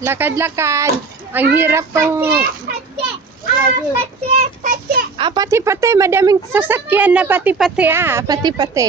Lakad-lakad. Ang hirap pang... pati-pati. Madaming sasakyan na pati-pati. Pati-pati.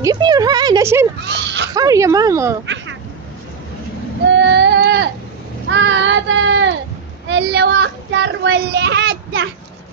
Give me your hand عشان how يا ماما. اللي واكتر واللي هده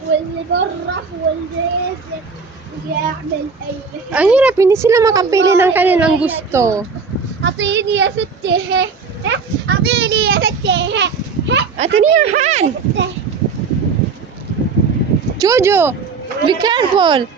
واللي برح واللي يعمل اي حاجه. Ang hirap, hindi sila makapili ng kanilang gusto. اعطيني يا ستي اعطيني يا ستي Atin your hand. Jojo, be careful.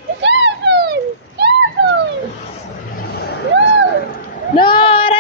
Nora.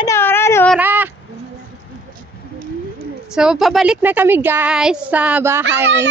So, pabalik na kami guys sa bahay.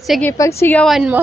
Sige, pagsigawan mo.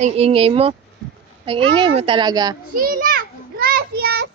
Ang ingay mo. Ang ingay mo talaga. Sheila, gracias.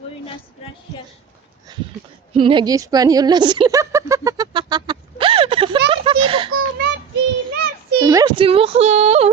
Buenas gracias. Nag-Espanyol na sila. Merci beaucoup.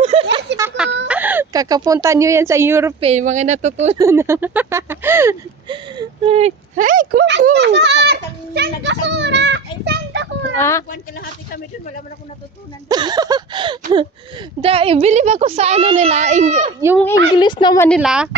Kakapunta nyo yan sa Europe eh. Mga natutunan na. Hey, kuku. Sangkahura. Kuwan kalahati kami dun, wala man ako natutunan. Believe ako sa ano nila, yung English naman nila.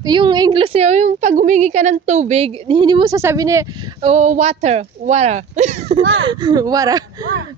Yung English nila, yung pag humingi ka ng tubig, hindi mo sasabihin na, oh, water.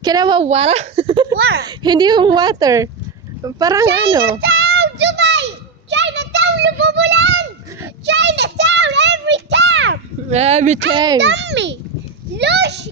Kaya ba water? Hindi yung water. Parang ano. Chinatown, Dubai! Chinatown, Lububulan! Chinatown, every town! Every time. Dummy! Lush!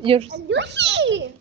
You're Lushi!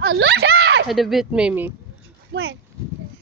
A Lushi! had a bit, Mimi. وين؟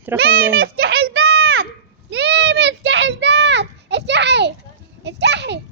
تروحي ميم منين؟ افتح الباب! ميم افتح الباب! افتحي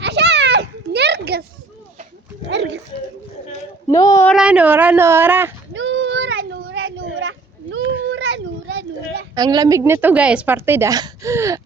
عشان نرقص Nora. نورة Ang lamig nito guys, partida.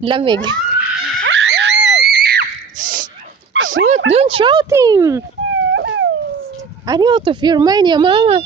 Lamig. Shoot, don't shout him. Are you out of your mind, ya mama?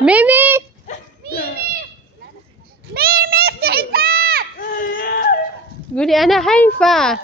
Mimi! ميم افتح الباب! قولي أنا هايفة.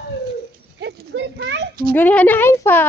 تقول هاي؟ قولي أنا هايفة.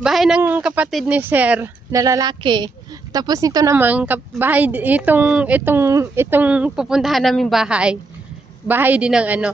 Bahay ng kapatid ni Sir na lalaki. Tapos ito naman bahay itong pupuntahan naming bahay. Bahay din ng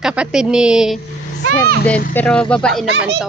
kapatid ni Sir din, pero babae naman to.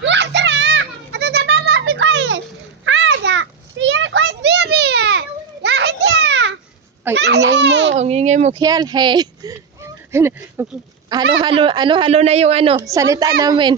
روح بسرعة! هذا بابا في كويس! هذا سيارة كويس بيها يا هدية! Ang ingay mo, Kial, hey. Halo na yung salita namin.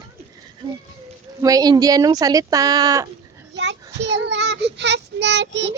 May Indianong salita. يا كلا حسناتي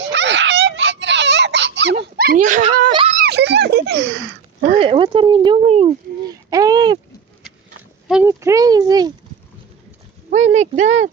Yeah. What are you doing? Hey, are you crazy? Why like that?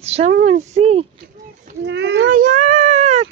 Someone see. Oh, yuck.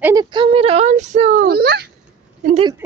And the camera also. والله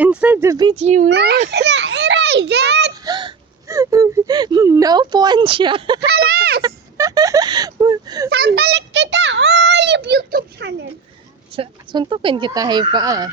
Inside the video. أنا ريجت Naupuan siya. خلاص سنطلق كده all YouTube channel Suntukin kita, Haifa.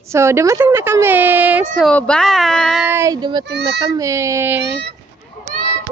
So, dumating na kami. So, bye! Dumating na kami.